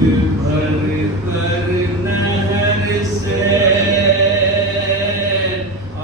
भर कर नहर से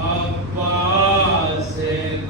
अब्बास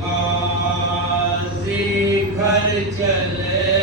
गाजी घर चले,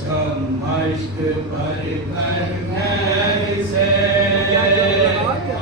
झमश्क भर कर नहर से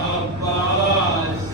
अब्बास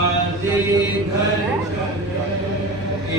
गाजी घर चले।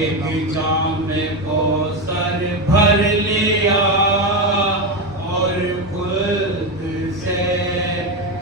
एक जाम कौसर भर लिया और खुद से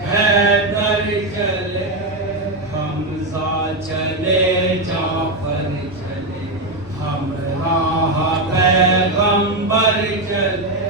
हैदर चले, हमजा चले, जाफर चले, हमराह पैगंबर चले।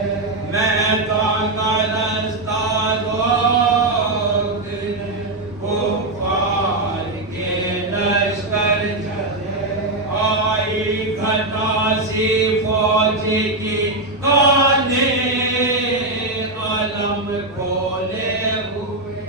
मैदान का रास्ता रोक कुफार के लश्कर चले, आई घटा सी फौज की काले कलम खोले हुए,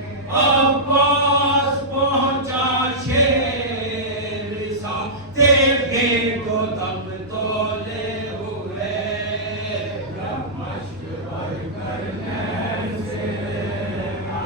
अब्बास पहुंचा शेर सा, देखे तो दम तोले हुए। दमश्क भर कर नहर से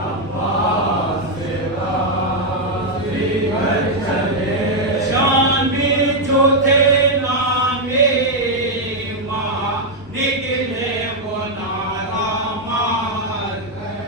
अब्बास गाजी घर चले, शामी जो थे नामे मां निकले वो नारा मार कर,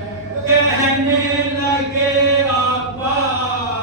कहने लगे अब्बास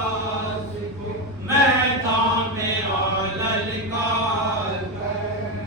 को मैदान में आ ललकार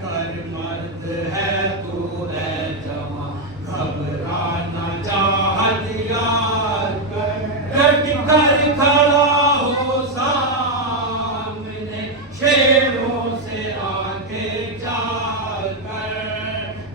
कर, मर्द है तू है जवां, घबराना चाहत यार कर, डट कर खड़ा हो सामने, शेरों से आगे चाल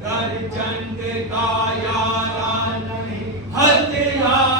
कर जंग का यारा नहीं, हथियार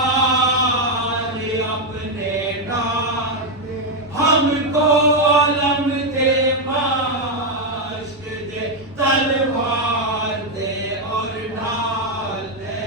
अपने डाल दे, हमको अलम दे, मश्क दे, तलवार दे और ढाल दे।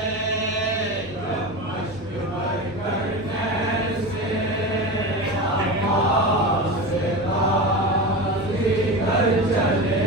दमश्क भर कर नहर से अब्बास गाजी घर चले,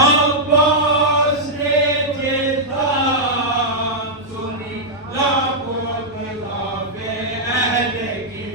अब्बास ने जिल्दाम सुनी, लाखों खिलाफे अहले की,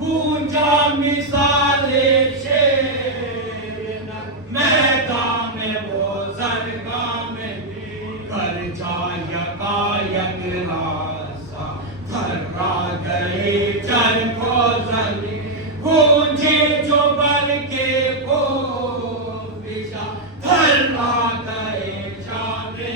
गूंजा मिसाले शेर, मैदान में वो जरगाह में भी, कर जा यकायक रासा, थर्रा गई चरखो जली, गूंजे जो बर के कोफिशा, थर्रा गए शामे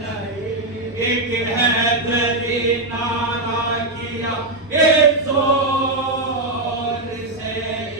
नहीं, एक हैदरी नारा किया, एक जोर से,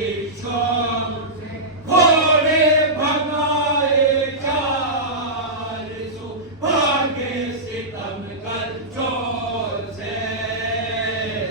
एक शोर से, घोड़े भगाए 400, भागे सितम कर जोर से।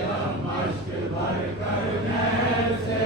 दमश्क भर कर नहर से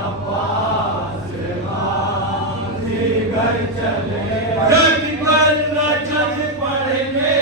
अब्बास गाजी घर चले, जग पर रजत पड़ने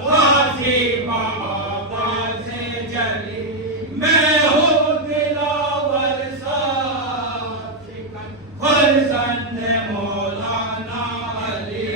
गाजी आवाज़ें जली, मैं हूँ दिलावर साथी फर्जंद मौलाना अली,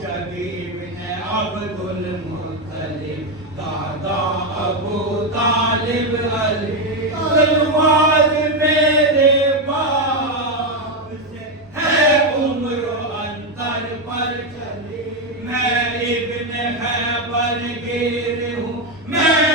जदीद ने अब्दुल मुत्तलिब, दादा अबू तालिब अली, तलवार मेरे बाप से है उम्र अंतर पर चली, मैं इब्ने खैबर गिर हूँ, मैं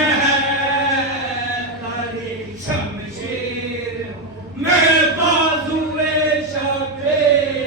हैदरी शमशीर हूँ, मैं बाजुए शबीर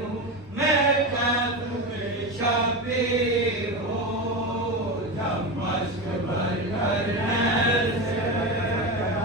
हूँ, मैं कदमे शबीर हूँ। दमश्क भर कर नहर से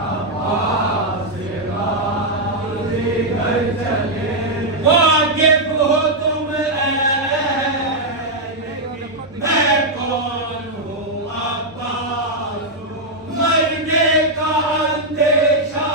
अब्बास गाजी घर चले, वाकिफ हो तुम मैं कौन हूँ, अब्बास हूँ, मरने का अंदेशा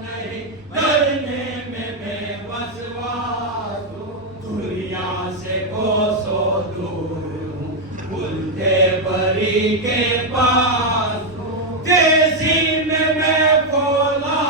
नहीं, डरने में मैं वसवास हूँ, दुनिया से कोसों दूर हूँ, बुलते बरी के पास हूँ, तेजी में मैं बोला,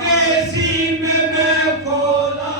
तेजी में मैं बोला,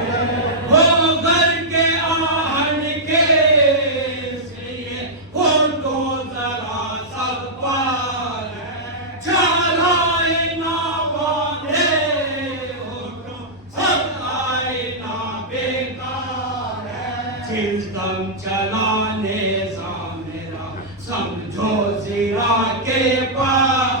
कदम चलाने सा मेरा समझो सिरा के पार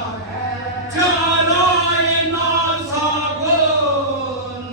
चलो इना सागुन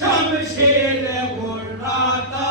शमशीर गुर्राता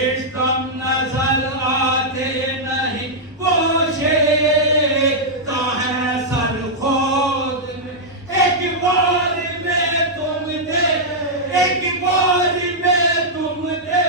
इश्कम नजर आते नहीं पोशे ताहे सर खोद में एक बार में तुम दे एक बार में तुम दे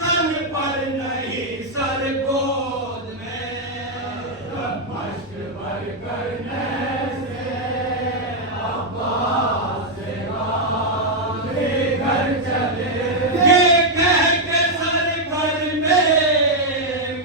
तन पर नहीं सर गोद में मश्क भर करने से अब्बास से गाने घर चले ये कह के सर घर में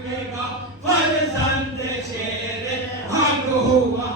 मेरा फर्जंद शेर हक हुआ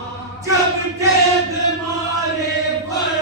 जब तेज मारे पर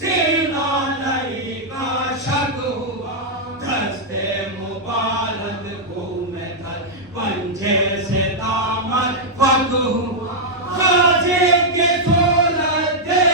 सीना नहीं का शक हुआ दस्ते मुबारक घूमे थर पंजे से दामन फक हुआ गाजे के सोलत दे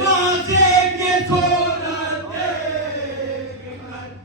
गाजे के सोलत दे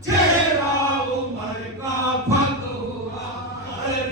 चेहरा उमर का फक हुआ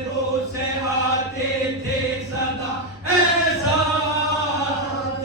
दो से आते थे सदा ऐसा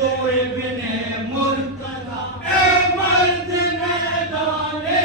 तो इब्ने मुर्तजा ए मर्द मैदाने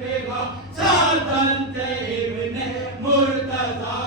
बेगा सादंत इब्ने मुर्तजा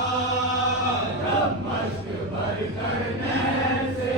जब मश्क भर करने से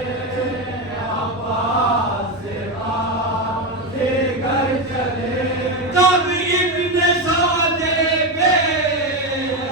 अब्बास से गाने घर चले तब इब्ने सादे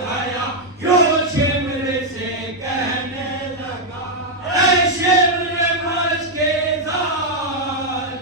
हया यो शिमर से कहने लगा ऐ शिमर मश्के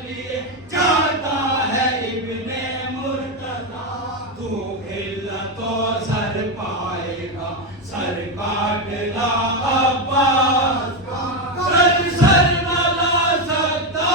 लिए जाता है इब्ने मुर्तजा तू हिला तो सर पाएगा सर काट ला अब्बास सर न ला सकता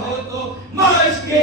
हो तो मश्के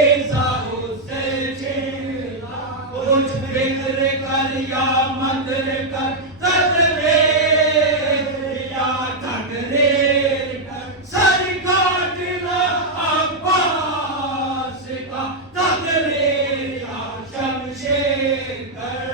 उससे छीना कुछ फिक्र कर या मत कर तकरीर या तकरीर कर सर काट ला अब्बास का तकरीर या शमशेर कर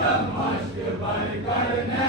जब मश्क भर करने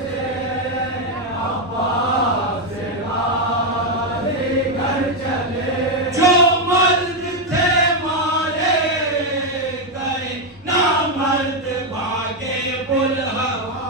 से अब्बास से गाने घर चले जो मर्द थे मारे गए ना मर्द भागे बुलहवा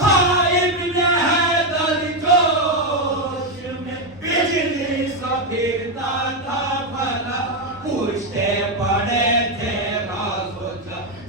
था इब्ने हैदर जोश में बिजली सा फिरता था भला पूछते पड़े थे राज़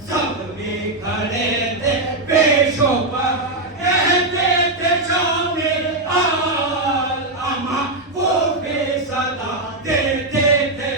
सब भी खड़े थे पेशों पर कहते थे शामे आल अमा वो बेसदा देते थे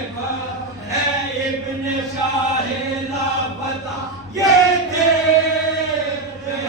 है इब्ने शाहे लापता ये थे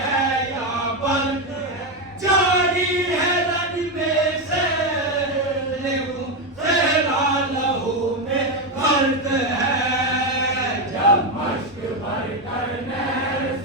है या बंद जारी है रन में से लेहू सहरा लहू में फर्क है जब मश्क भर करने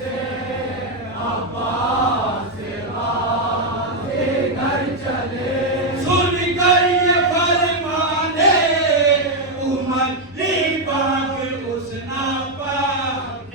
से अब्बास से गाने घर चले सुन कर ये फरमाने उमर ली पाक उस नापाक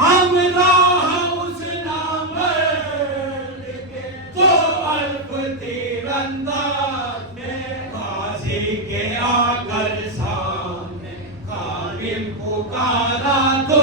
हम राह उस नामर्द के तो अल्फ तीरंदाज में गाजी के आकर सामने काबिल पुकारा तो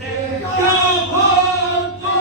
से क्या हो तो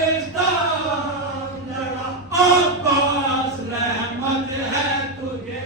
इस दाम लड़ा अब्बास रहमत है तुझे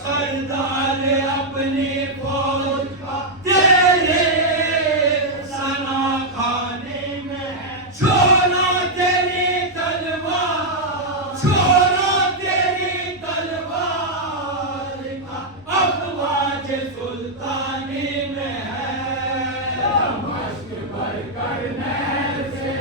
सरदार अपनी फौज का तेरे सना खाने में छोड़ा तेरी तलवार छोड़ा तेरी तलवार का अफवाज सुल्तानी में है मश्क भर करने से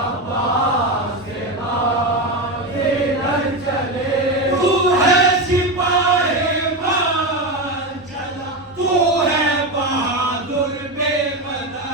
अब्बास से गाने घर चले तू है सिपाही मान चला तू है बहादुर बेपदा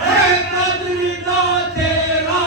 है कदरीदा तेरा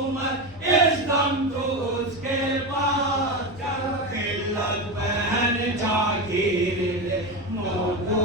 उमर इस दम तो उसके पास जा खिलत बहन जागीर ले मोटू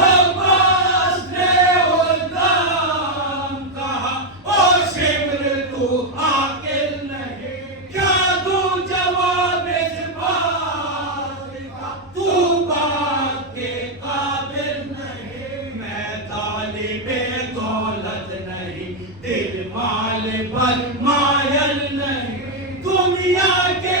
पर मायल नहीं, दुनिया के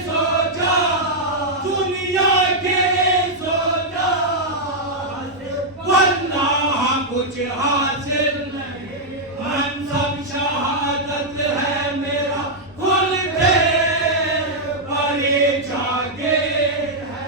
सोचा, दुनिया के सोचा, वरना कुछ हासिल नहीं, मनसब शहादत है मेरा, खुल के बड़े जागे है,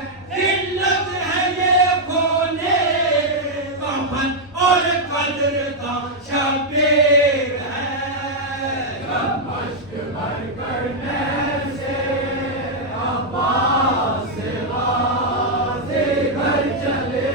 इल्लत है ये खोने कफन और कदर का शबीर है। जब मश्क भर करने से अब्बास गाज़ी घर चले,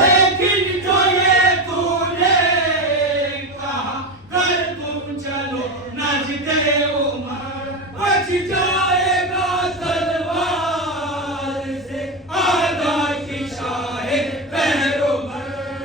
लेकिन जो ये तूने कहा कर तुम चलो नजदे उमर, बच जाएगा तलवार से आगा की शाहे पैरों।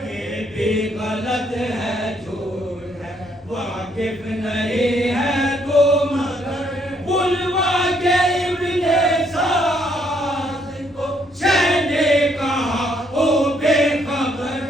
ये भी गलत है, झूठ है, वाकिफ नहीं है तो मगर बुलवा के इब्ने साद को शहने कहा ओ बेखबर,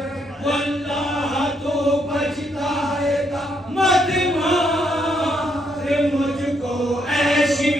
वल्लाह तो पछताएगा मत मार मुझको ऐसी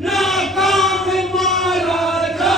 नाकाम मारा जा,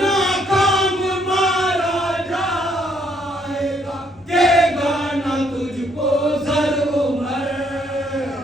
नाकाम मारा जाएगा, देगा ना तुझको जर उमर।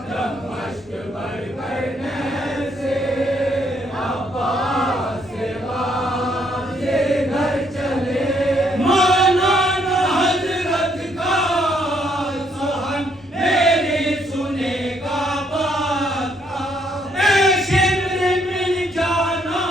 जब मश्क भर करने से अब्बास गाज़ी घर चले, माना न हजरत का सोहन मेरी सुनेगा बात का, ऐ शिमर मिल जाना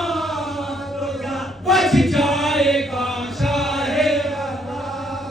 तो क्या बच जाएगा शाहे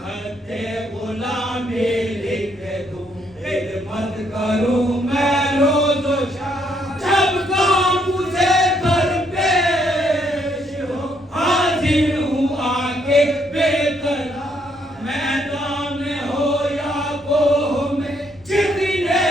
खद्दे गुलामी लिख दूं, खिदमत करूं मैं रोज़ो शाम, जब काम मुझे दरपेश हो हाजिर हूँ आके बेतला, मैदान में हो या कोह में जितने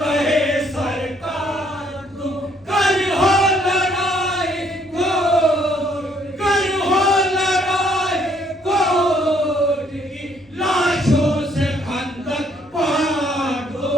कहे सरकार तुम कर हो लड़ाई कोर्ट, कर हो लड़ाई कोर्ट की लाशों से खंदक पार दो।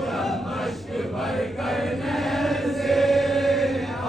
जब मश्क भर करने से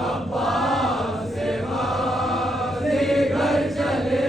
अब्बास गाज़ी घर चले,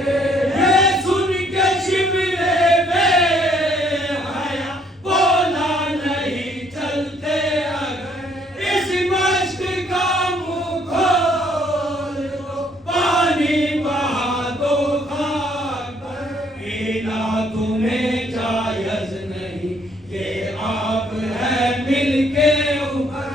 ये सुन के शिमरे बेहया बोला नहीं चलते अगर, इस मश्क का मुँह खोल दो, पानी बहा दो खाक पर, पीना तुम्हें जायज़ नहीं, ये आप है मिलके ऊपर।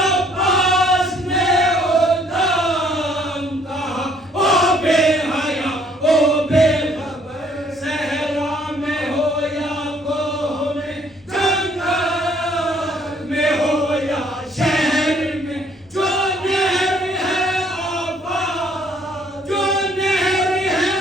अब्बास ने उदाम कहा ओ बेहया ओ बेखबर, सहरा में हो या कोह में, जंगल में हो या शहर में, जो नहर है आबाद, जो नहर है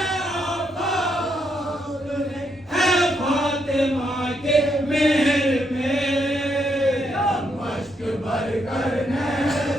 आबाद है फातिमा के मेहर में। जब मश्क भर करने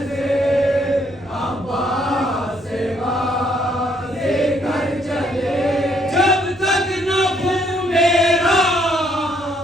से अब्बास गाज़ी घर चले, जब तक न खून मेरा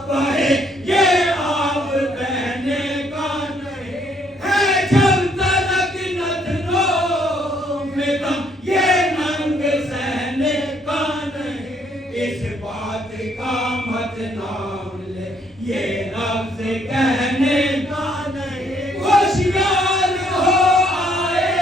बहे ये आब बहने का नहीं है, जब तक नथनों में दम ये नंग सहने का नहीं, इस बात का मत नाम ले ये लफ्ज़ कहने का नहीं, होशियार हो आए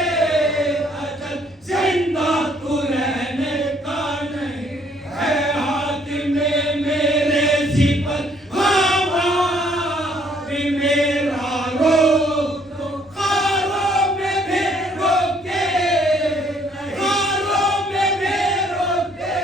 अचल जिंदा तू रहने का नहीं, है हाथ में मेरे सिपत हवा भी मेरा रोक दो, खारों में भी रोके नहीं, खारों में भी रोके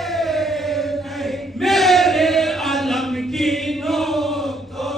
नहीं, मेरे अलम की नोक दो।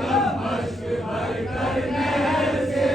जब मश्क भर करने से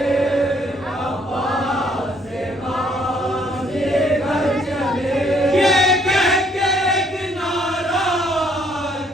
अब्बास गाज़ी घर चले, ये कह के एक नारा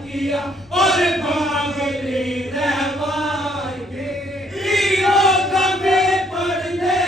किया और बागली रहवार के, लीलो कभी पड़ने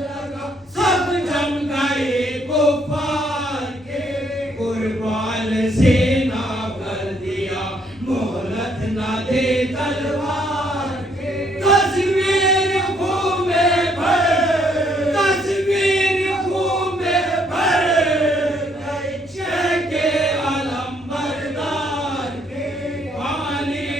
लगा, सब जम गए कुफार के, कुर्बान से ना भर दिया मोहलत ना देता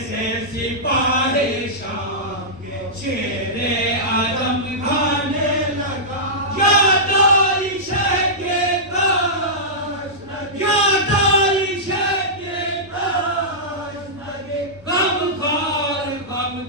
से सिपाही शाम के शेरे आजम खाने लगा। याद आई शह के काश लगे, याद आई शह के काश लगे, गम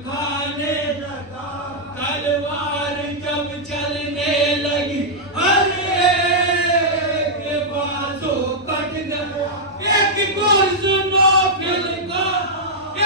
खाने लगा। तलवार जब चलने लगी हर एक बाजू कट गया। एक गुर्जुनो फिलका,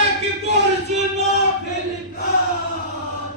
एक गुर्जुनो फिलका,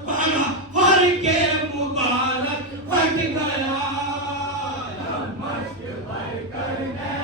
पाना हर के मुबारक फट गया। मश्क भर करने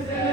से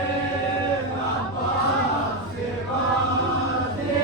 अब्बास से वादे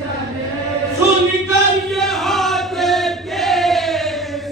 चले। सुन कर ये हाथे के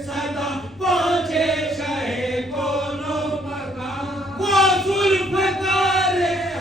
सदा पहुंचे शहे कोनो मकान। वो जुल्फ़कार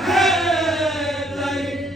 है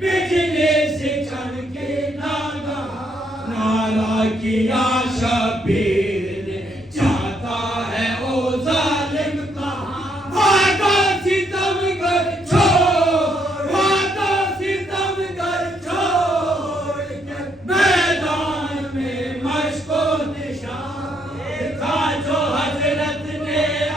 बिजली से चमके नागान। नारा किया शबीर ने चाहता है ओ जालिम कहाँ। भागा सितमगर छोड़, भागा सितमगर छोड़ के मैदान में मश्को निशान। देखा जो हजरत ने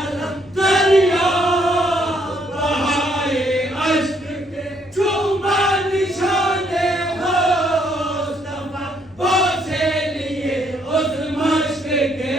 अलम दरिया बहाए अश्क के, चूमा निशाने मुस्तफा बोसे लिए उस मश्क के।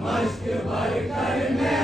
मश्क भर करने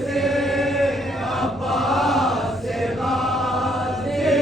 से अब्बास से वादे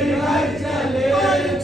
चले।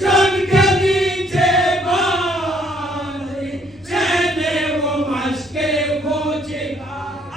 जंग के नीचे बांधी चैने वो मश्के पूछे।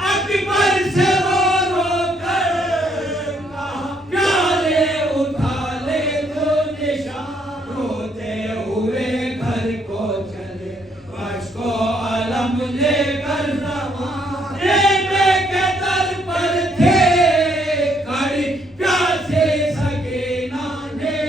अकबर से रो कर कहा प्यारे उठा ले तो निशान। रोते हुए घर को चले मश्को अलम लेकर रवान। रेमे के दर पर थे खड़ी प्यासे सकीना ने।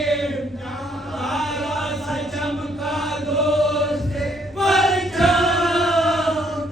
तारा सा चमका दोस्त परछाई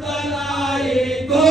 कलाई को,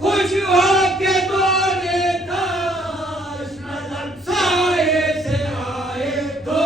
खुश होके दौड़े ताश नजर साए से आए दो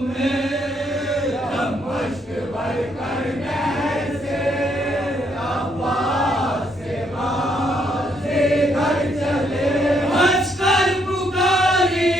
में। मश्क भर करने से अब्बास से वादे चले। हंसकर पुकारी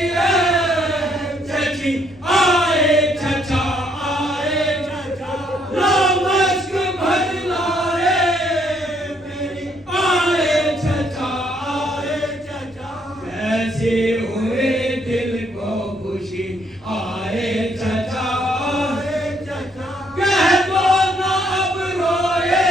चची आए चचा, आए चचा। लो मश्क भर लाए मेरी आए चचा, आए चचा। कैसे हुए दिल को खुशी आए चचा, आए चचा। कह दो ना अब रोए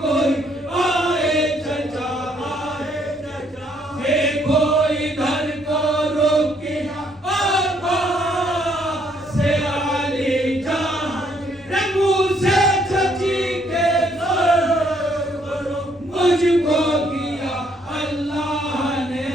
कोई आए चचा, आए चचा। देखो इधर को रोकिया अब्बास से आली जान। रंगू से चची के करो मुझको किया अल्लाह ने।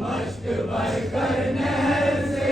मश्क भर करने से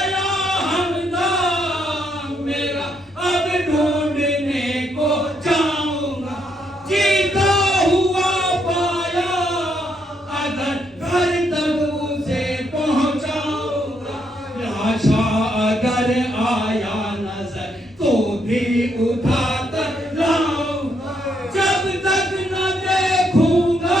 पर आया नजर तो भी उठा कर लाऊंगा, जब तक न देखूंगा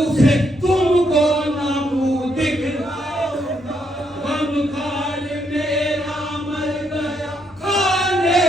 उसे तुमको न मुंह दिखलाऊंगा। गम खाल मेरा मर गया खाने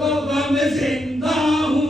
को, गम जिंदा हूँ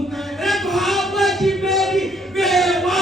बाबा जी मेरी बेवा,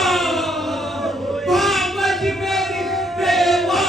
बाबा जी मेरी बेवा,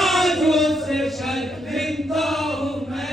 आज उससे शर्मिंदा हूँ मैं।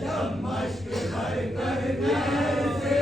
जब मश्क भर कर कैसे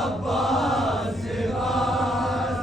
अब्बास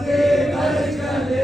से घर चले,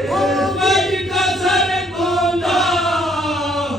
मज का सर गोंदा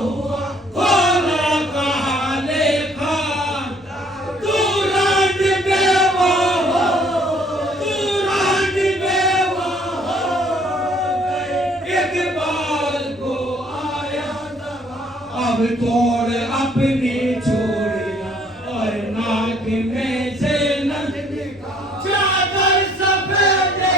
हुआ खोला कहा लेखा, तू रांड बेवा हो, तू रांड बेवा हो, इकबाल को आया दवा, अब तोड़